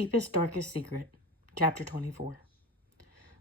Deepest, Darkest Secret, Chapter 24.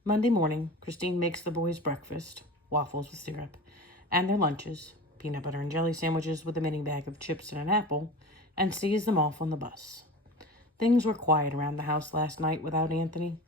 Monday morning, Christine makes the boys breakfast, waffles with syrup, and their lunches, peanut butter and jelly sandwiches with a mini bag of chips and an apple, and sees them off on the bus. Things were quiet around the house last night without Anthony.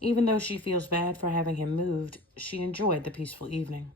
Even though she feels bad for having him moved, she enjoyed the peaceful evening.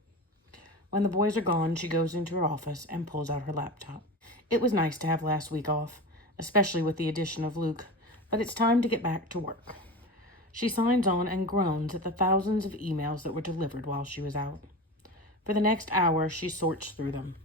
When the boys are gone, she goes into her office and pulls out her laptop. It was nice to have last week off, especially with the addition of Luke, but it's time to get back to work. She signs on and groans at the thousands of emails that were delivered while she was out. For the next hour, she sorts through them.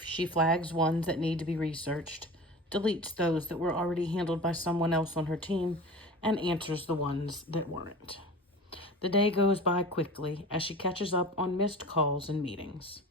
She flags ones that need to be researched, deletes those that were already handled by someone else on her team, and answers the ones that weren't. The day goes by quickly as she catches up on missed calls and meetings.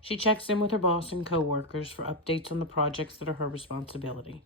She checks in with her boss and coworkers for updates on the projects that are her responsibility.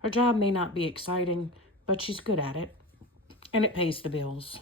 Her job may not be exciting, but she's good at it, and it pays the bills.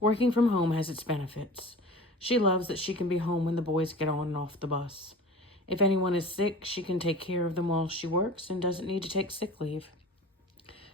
Working from home has its benefits. She loves that she can be home when the boys get on and off the bus. If anyone is sick, she can take care of them while she works and doesn't need to take sick leave.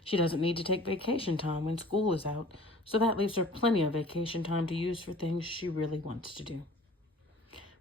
She doesn't need to take vacation time when school is out, so that leaves her plenty of vacation time to use for things she really wants to do.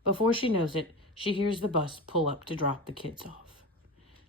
Before she knows it, she hears the bus pull up to drop the kids off.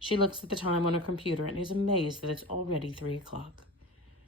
She looks at the time on her computer and is amazed that it's already 3 o'clock.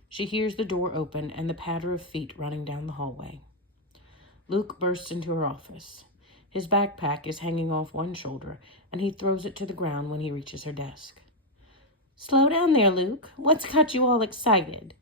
She hears the door open and the patter of feet running down the hallway. Luke bursts into her office. His backpack is hanging off one shoulder, and he throws it to the ground when he reaches her desk. "Slow down there, Luke. What's got you all excited?"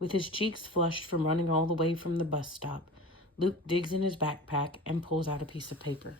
With his cheeks flushed from running all the way from the bus stop, Luke digs in his backpack and pulls out a piece of paper.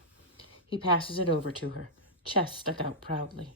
He passes it over to her, chest stuck out proudly.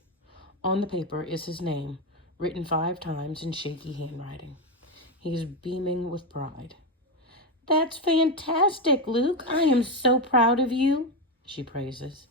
On the paper is his name, written 5 times in shaky handwriting. He is beaming with pride. "That's fantastic, Luke. I am so proud of you," she praises.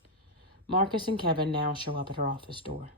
Marcus and Kevin now show up at her office door.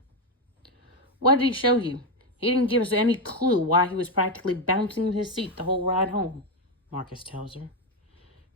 "What did he show you? He didn't give us any clue why he was practically bouncing in his seat the whole ride home," Marcus tells her.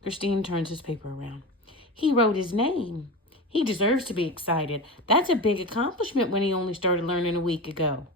Christine turns his paper around. "He wrote his name. He deserves to be excited. That's a big accomplishment when he only started learning a week ago.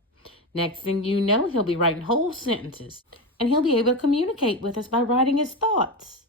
Next thing you know, he'll be writing whole sentences, and he'll be able to communicate with us by writing his thoughts."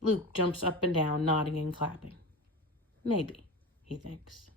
Luke jumps up and down, nodding and clapping. Maybe, he thinks.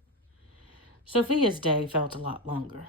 Sophia's day felt a lot longer.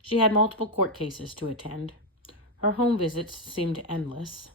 She had multiple court cases to attend. Her home visits seemed endless.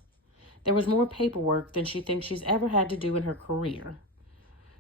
There was more paperwork than she thinks she's ever had to do in her career.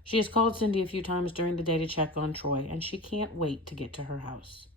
She has called Cindy a few times during the day to check on Troy, and she can't wait to get to her house.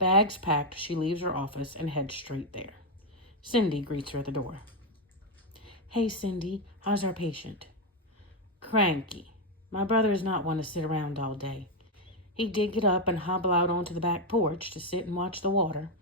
Bags packed, she leaves her office and heads straight there. Cindy greets her at the door. "Hey, Cindy, how's our patient?" "Cranky. My brother is not one to sit around all day. He did get up and hobble out onto the back porch to sit and watch the water.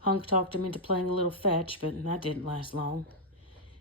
Hunk talked him into playing a little fetch, but that didn't last long.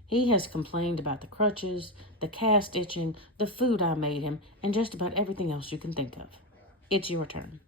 He has complained about the crutches, the cast itching, the food I made him, and just about everything else you can think of. It's your turn."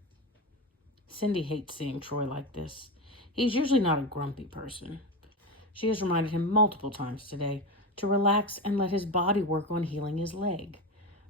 Cindy hates seeing Troy like this. He's usually not a grumpy person. She has reminded him multiple times today to relax and let his body work on healing his leg.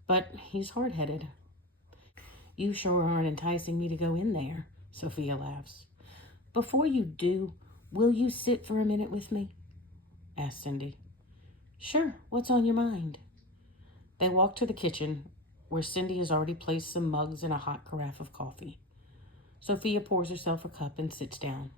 But he's hard-headed. "You sure aren't enticing me to go in there," Sophia laughs. "Before you do, will you sit for a minute with me?" asks Cindy. "Sure, what's on your mind?" They walk to the kitchen, where Cindy has already placed some mugs and a hot carafe of coffee. Sophia pours herself a cup and sits down.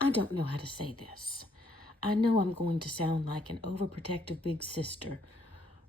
"I don't know how to say this. I know I'm going to sound like an overprotective big sister,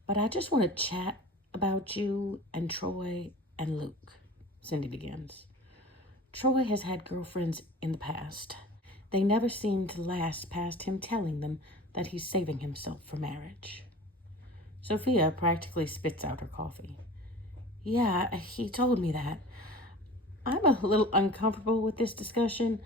but I just want to chat about you and Troy and Luke," Cindy begins. "Troy has had girlfriends in the past. They never seem to last past him telling them that he's saving himself for marriage." Sophia practically spits out her coffee. "Yeah, he told me that. I'm a little uncomfortable with this discussion,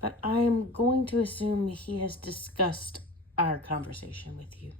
but I am going to assume he has discussed our conversation with you."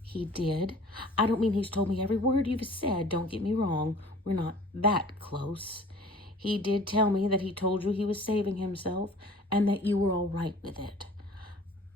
"He did. I don't mean he's told me every word you've said. Don't get me wrong. We're not that close. He did tell me that he told you he was saving himself and that you were all right with it.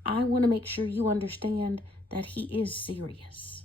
I want to make sure you understand that he is serious.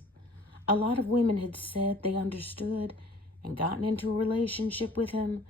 A lot of women had said they understood and gotten into a relationship with him,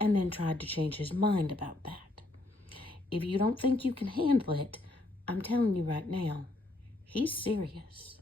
and then tried to change his mind about that. If you don't think you can handle it, I'm telling you right now, he's serious.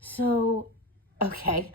So, okay.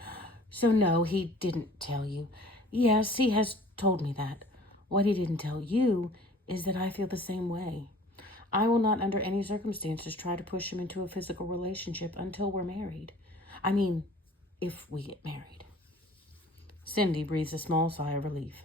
So, no, he didn't tell you. Yes, he has told me that. What he didn't tell you is that I feel the same way. I will not, under any circumstances, try to push him into a physical relationship until we're married. I mean, if we get married. Cindy breathes a small sigh of relief.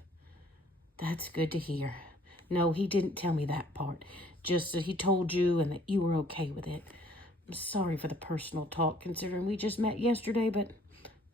That's good to hear. No, he didn't tell me that part. Just that he told you and that you were okay with it. I'm sorry for the personal talk, considering we just met yesterday, but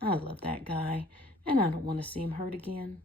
I love that guy, and I don't want to see him hurt again.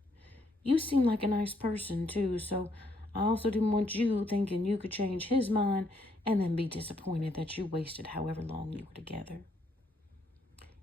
You seem like a nice person, too, so I also didn't want you thinking you could change his mind and then be disappointed that you wasted however long you were together.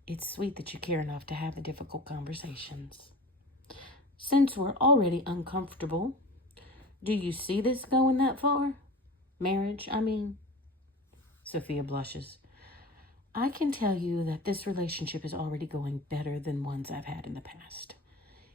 It's sweet that you care enough to have the difficult conversations. Since we're already uncomfortable, do you see this going that far? Marriage, I mean. Sophia blushes. I can tell you that this relationship is already going better than ones I've had in the past.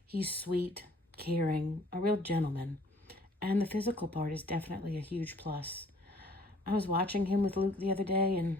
He's sweet, caring, a real gentleman, and the physical part is definitely a huge plus. I was watching him with Luke the other day, and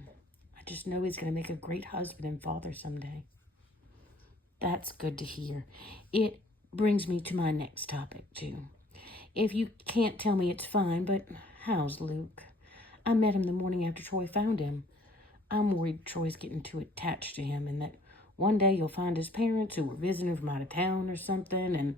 I just know he's going to make a great husband and father someday. That's good to hear. It brings me to my next topic, too. If you can't tell me, it's fine, but how's Luke? I met him the morning after Troy found him. I'm worried Troy's getting too attached to him and that one day you'll find his parents who were visiting from out of town or something, and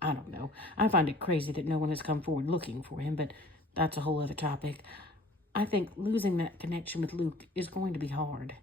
I don't know. I find it crazy that no one has come forward looking for him, but that's a whole other topic. I think losing that connection with Luke is going to be hard.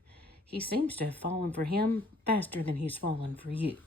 He seems to have fallen for him faster than he's fallen for you.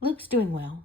Luke's doing well.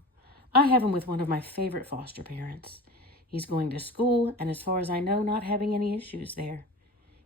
I have him with one of my favorite foster parents. He's going to school, and as far as I know, not having any issues there.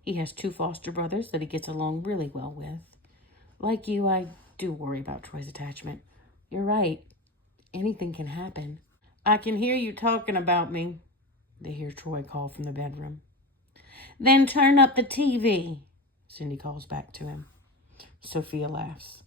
He has 2 foster brothers that he gets along really well with. Like you, I do worry about Troy's attachment. You're right. Anything can happen. I can hear you talking about me, they hear Troy call from the bedroom. Then turn up the TV, Cindy calls back to him. Sophia laughs.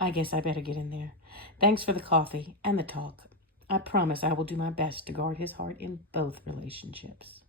I guess I better get in there. Thanks for the coffee and the talk. I promise I will do my best to guard his heart in both relationships.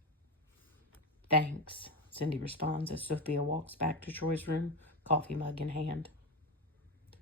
Thanks, Cindy responds as Sophia walks back to Troy's room, coffee mug in hand.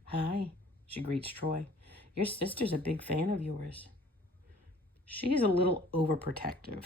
Hi, she greets Troy. Your sister's a big fan of yours. She's a little overprotective.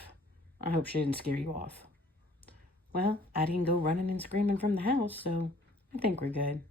I hope she didn't scare you off. Well, I didn't go running and screaming from the house, so I think we're good.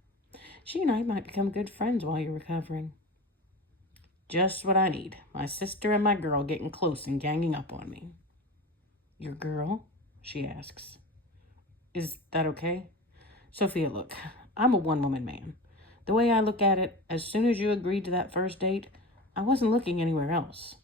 She and I might become good friends while you're recovering. Just what I need. My sister and my girl getting close and ganging up on me. Your girl? She asks. Is that okay? Sophia, look, I'm a one-woman man. The way I look at it, as soon as you agreed to that first date, I wasn't looking anywhere else.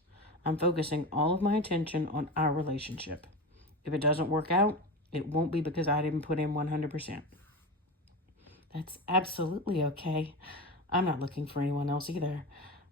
I'm focusing all of my attention on our relationship. If it doesn't work out, it won't be because I didn't put in 100%. That's absolutely okay. I'm not looking for anyone else either.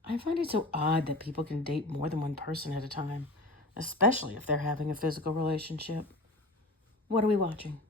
I find it so odd that people can date more than one person at a time, especially if they're having a physical relationship. What are we watching?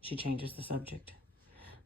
She changes the subject.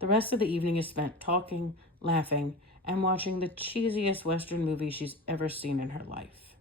The rest of the evening is spent talking, laughing, and watching the cheesiest Western movie she's ever seen in her life.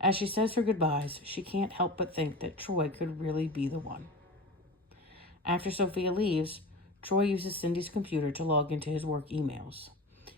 As she says her goodbyes, she can't help but think that Troy could really be the one. After Sophia leaves, Troy uses Cindy's computer to log into his work emails.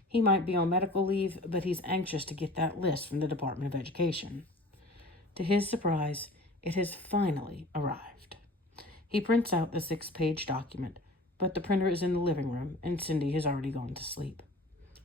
He might be on medical leave, but he's anxious to get that list from the Department of Education. To his surprise, it has finally arrived. He prints out the 6-page document, but the printer is in the living room and Cindy has already gone to sleep.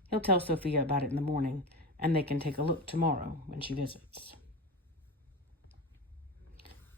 He'll tell Sophia about it in the morning, and they can take a look tomorrow when she visits.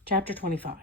Chapter 25.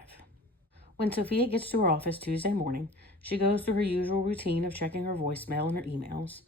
When Sophia gets to her office Tuesday morning, she goes through her usual routine of checking her voicemail and her emails.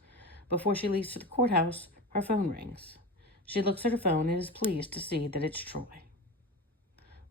Before she leaves to the courthouse, her phone rings. She looks at her phone and is pleased to see that it's Troy.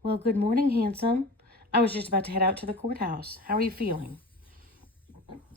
Well, good morning, handsome. I was just about to head out to the courthouse. How are you feeling?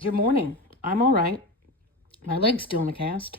Good morning. I'm all right. My leg's still in a cast.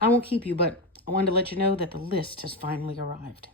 I won't keep you, but I wanted to let you know that the list has finally arrived.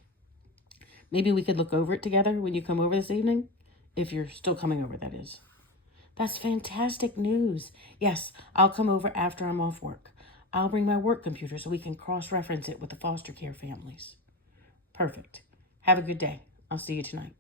Maybe we could look over it together when you come over this evening? If you're still coming over, that is. That's fantastic news. Yes, I'll come over after I'm off work. I'll bring my work computer so we can cross-reference it with the foster care families. Perfect. Have a good day. I'll see you tonight.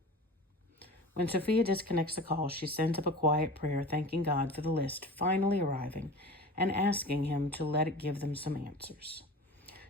When Sophia disconnects the call, she sends up a quiet prayer thanking God for the list finally arriving and asking him to let it give them some answers.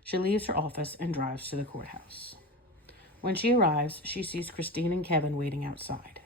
She leaves her office and drives to the courthouse. When she arrives, she sees Christine and Kevin waiting outside.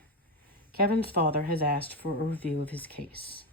Kevin's father has asked for a review of his case.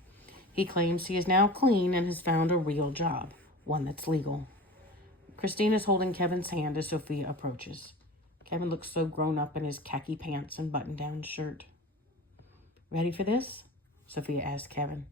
He claims he is now clean and has found a real job, one that's legal. Christine is holding Kevin's hand as Sophia approaches. Kevin looks so grown up in his khaki pants and button-down shirt. Ready for this? Sophia asks Kevin.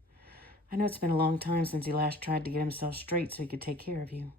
I know it's been a long time since he last tried to get himself straight so he could take care of you.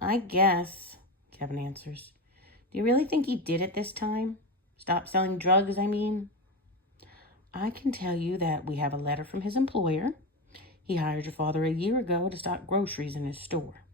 I guess, Kevin answers. Do you really think he did it this time? Stop selling drugs, I mean? I can tell you that we have a letter from his employer. He hired your father a year ago to stock groceries in his store.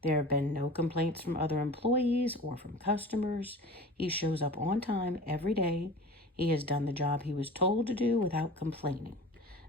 There have been no complaints from other employees or from customers. He shows up on time every day. He has done the job he was told to do without complaining.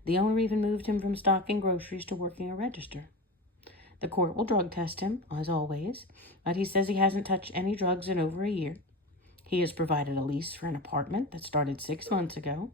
The owner even moved him from stocking groceries to working a register. The court will drug test him, as always, but he says he hasn't touched any drugs in over a year. He has provided a lease for an apartment that started 6 months ago.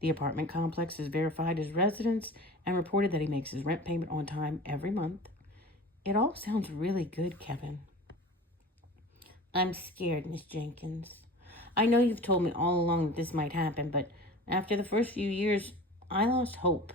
The apartment complex has verified his residence and reported that he makes his rent payment on time every month. It all sounds really good, Kevin. I'm scared, Miss Jenkins. I know you've told me all along that this might happen, but after the first few years, I lost hope.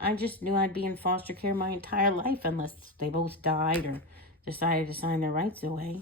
I just knew I'd be in foster care my entire life unless they both died or decided to sign their rights away.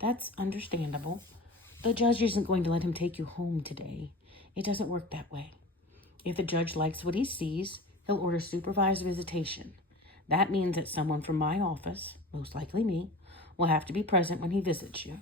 That's understandable. The judge isn't going to let him take you home today. It doesn't work that way. If the judge likes what he sees, he'll order supervised visitation. That means that someone from my office, most likely me, will have to be present when he visits you.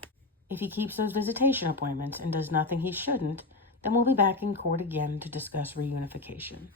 If he keeps those visitation appointments and does nothing he shouldn't, then we'll be back in court again to discuss reunification,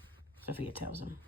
Sophia tells him.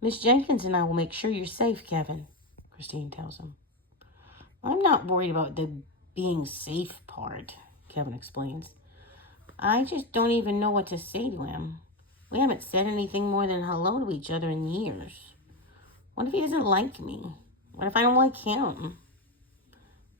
Miss Jenkins and I will make sure you're safe, Kevin, Christine tells him. I'm not worried about the being safe part, Kevin explains. I just don't even know what to say to him. We haven't said anything more than hello to each other in years. What if he doesn't like me? What if I don't like him?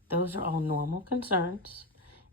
Those are all normal concerns.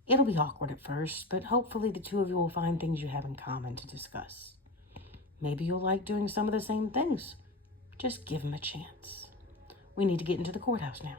It'll be awkward at first, but hopefully the two of you will find things you have in common to discuss. Maybe you'll like doing some of the same things. Just give him a chance. We need to get into the courthouse now.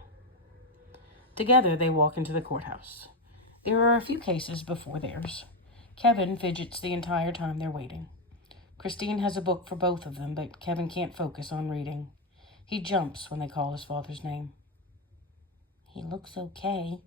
Together, they walk into the courthouse. There are a few cases before theirs. Kevin fidgets the entire time they're waiting. Christine has a book for both of them, but Kevin can't focus on reading. He jumps when they call his father's name. He looks okay,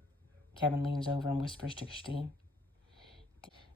Kevin leans over and whispers to Christine.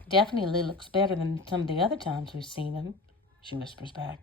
Definitely looks better than some of the other times we've seen him, she whispers back.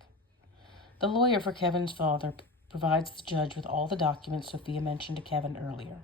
The lawyer for Kevin's father provides the judge with all the documents Sophia mentioned to Kevin earlier.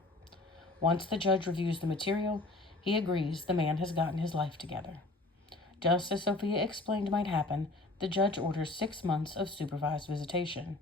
Once the judge reviews the material, he agrees the man has gotten his life together. Just as Sophia explained might happen, the judge orders 6 months of supervised visitation.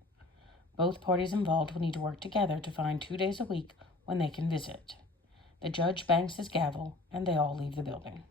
Both parties involved will need to work together to find 2 days a week when they can visit. The judge bangs his gavel, and they all leave the building.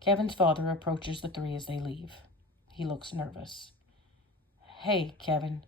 Kevin's father approaches the three as they leave. He looks nervous. Hey, Kevin,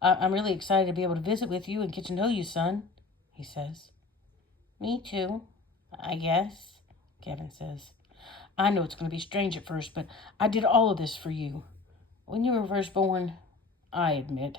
I'm really excited to be able to visit with you and get to know you, son, he says. Me too, I guess, Kevin says. I know it's going to be strange at first, but I did all of this for you. When you were first born, I admit,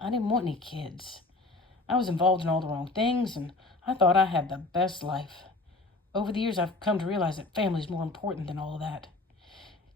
I didn't want any kids. I was involved in all the wrong things, and I thought I had the best life. Over the years, I've come to realize that family's more important than all of that.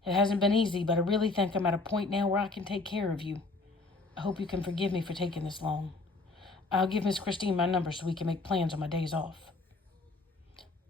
It hasn't been easy, but I really think I'm at a point now where I can take care of you. I hope you can forgive me for taking this long. I'll give Miss Christine my number so we can make plans on my days off.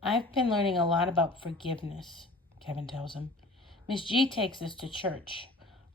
I've been learning a lot about forgiveness, Kevin tells him. Miss G takes us to church.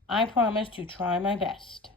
I promise to try my best.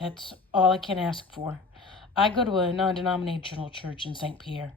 That's all I can ask for. I go to a non-denominational church in St. Pierre.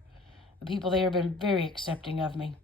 The people there have been very accepting of me.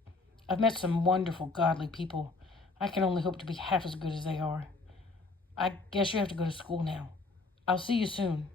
I've met some wonderful, godly people. I can only hope to be half as good as they are. I guess you have to go to school now. I'll see you soon.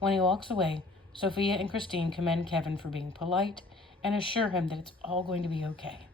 When he walks away, Sophia and Christine commend Kevin for being polite and assure him that it's all going to be okay.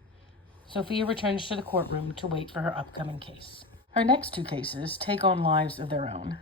Sophia returns to the courtroom to wait for her upcoming case. Her next 2 cases take on lives of their own.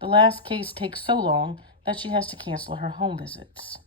The last case takes so long that she has to cancel her home visits.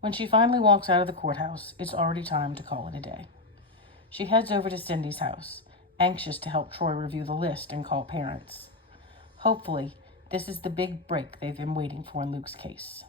When she finally walks out of the courthouse, it's already time to call it a day. She heads over to Cindy's house, anxious to help Troy review the list and call parents. Hopefully, this is the big break they've been waiting for in Luke's case.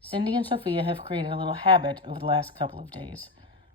Cindy and Sophia have created a little habit over the last couple of days.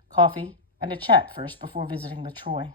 Coffee and a chat first before visiting with Troy.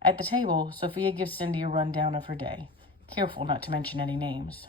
At the table, Sophia gives Cindy a rundown of her day, careful not to mention any names,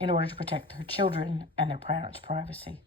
in order to protect her children and their parents' privacy.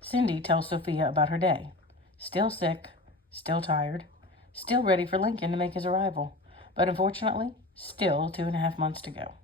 Cindy tells Sophia about her day. Still sick, still tired, still ready for Lincoln to make his arrival, but unfortunately, still 2.5 months to go.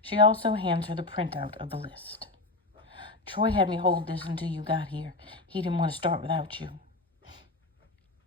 She also hands her the printout of the list. Troy had me hold this until you got here. He didn't want to start without you.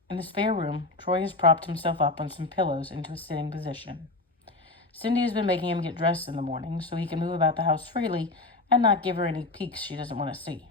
In the spare room, Troy has propped himself up on some pillows into a sitting position. Cindy has been making him get dressed in the morning so he can move about the house freely and not give her any peeks she doesn't want to see.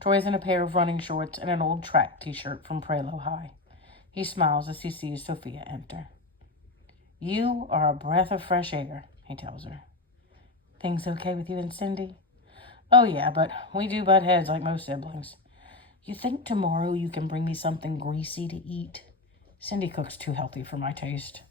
Troy is in a pair of running shorts and an old track t-shirt from Prelo High. He smiles as he sees Sophia enter. You are a breath of fresh air, he tells her. Things okay with you and Cindy? Oh yeah, but we do butt heads like most siblings. You think tomorrow you can bring me something greasy to eat? Cindy cooks too healthy for my taste.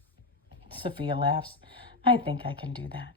Sophia laughs. I think I can do that.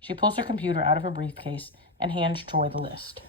She pulls her computer out of her briefcase and hands Troy the list.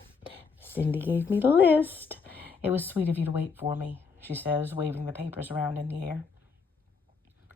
Cindy gave me the list. It was sweet of you to wait for me, she says, waving the papers around in the air.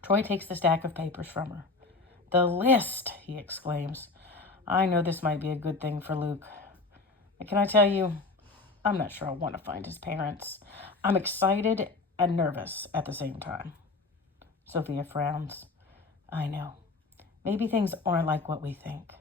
Troy takes the stack of papers from her. The list, he exclaims. I know this might be a good thing for Luke. But can I tell you, I'm not sure I want to find his parents. I'm excited and nervous at the same time. Sophia frowns. I know. Maybe things aren't like what we think.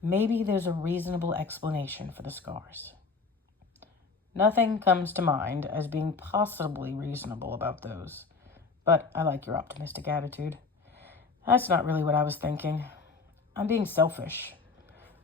Maybe there's a reasonable explanation for the scars. Nothing comes to mind as being possibly reasonable about those, but I like your optimistic attitude. That's not really what I was thinking. I'm being selfish.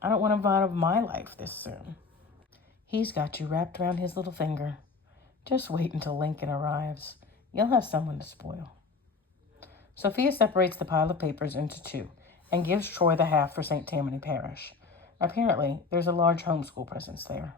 I don't want him out of my life this soon. He's got you wrapped around his little finger. Just wait until Lincoln arrives. You'll have someone to spoil. Sophia separates the pile of papers into two and gives Troy the half for St. Tammany Parish. Apparently, there's a large homeschool presence there.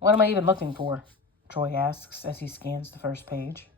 What am I even looking for? Troy asks as he scans the first page.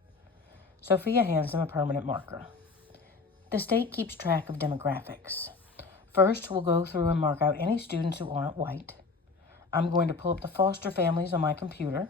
Sophia hands him a permanent marker. The state keeps track of demographics. First, we'll go through and mark out any students who aren't white. I'm going to pull up the foster families on my computer.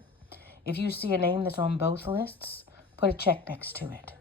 If you see a name that's on both lists, put a check next to it.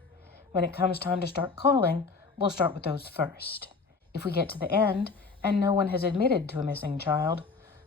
When it comes time to start calling, we'll start with those first. If we get to the end and no one has admitted to a missing child,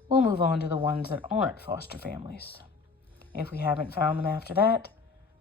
we'll move on to the ones that aren't foster families. If we haven't found them after that,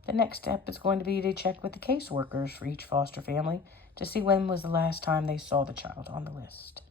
the next step is going to be to check with the caseworkers for each foster family to see when was the last time they saw the child on the list.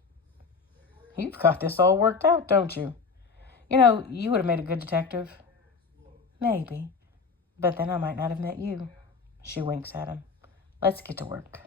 You've got this all worked out, don't you? You know, you would have made a good detective. Maybe, but then I might not have met you. She winks at him. Let's get to work.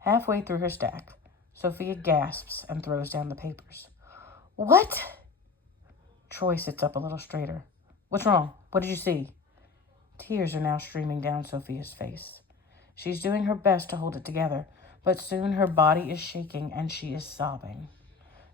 Halfway through her stack, Sophia gasps and throws down the papers. What? Troy sits up a little straighter. What's wrong? What did you see? Tears are now streaming down Sophia's face. She's doing her best to hold it together, but soon her body is shaking and she is sobbing.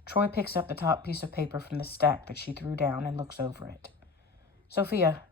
Troy picks up the top piece of paper from the stack that she threw down and looks over it. Sophia,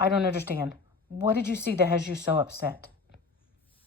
I don't understand. What did you see that has you so upset?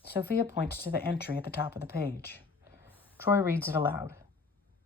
Sophia points to the entry at the top of the page. Troy reads it aloud.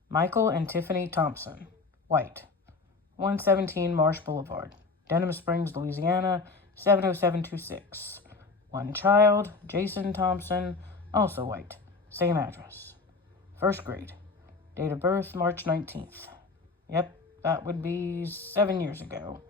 Michael and Tiffany Thompson, white, 117 Marsh Boulevard, Denham Springs, Louisiana, 70726. One child, Jason Thompson, also white, same address. First grade. Date of birth, March 19th. Yep, that would be 7 years ago.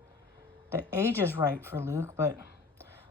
The age is right for Luke, but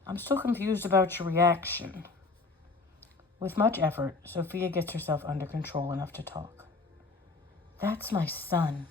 I'm still confused about your reaction. With much effort, Sophia gets herself under control enough to talk. That's my son.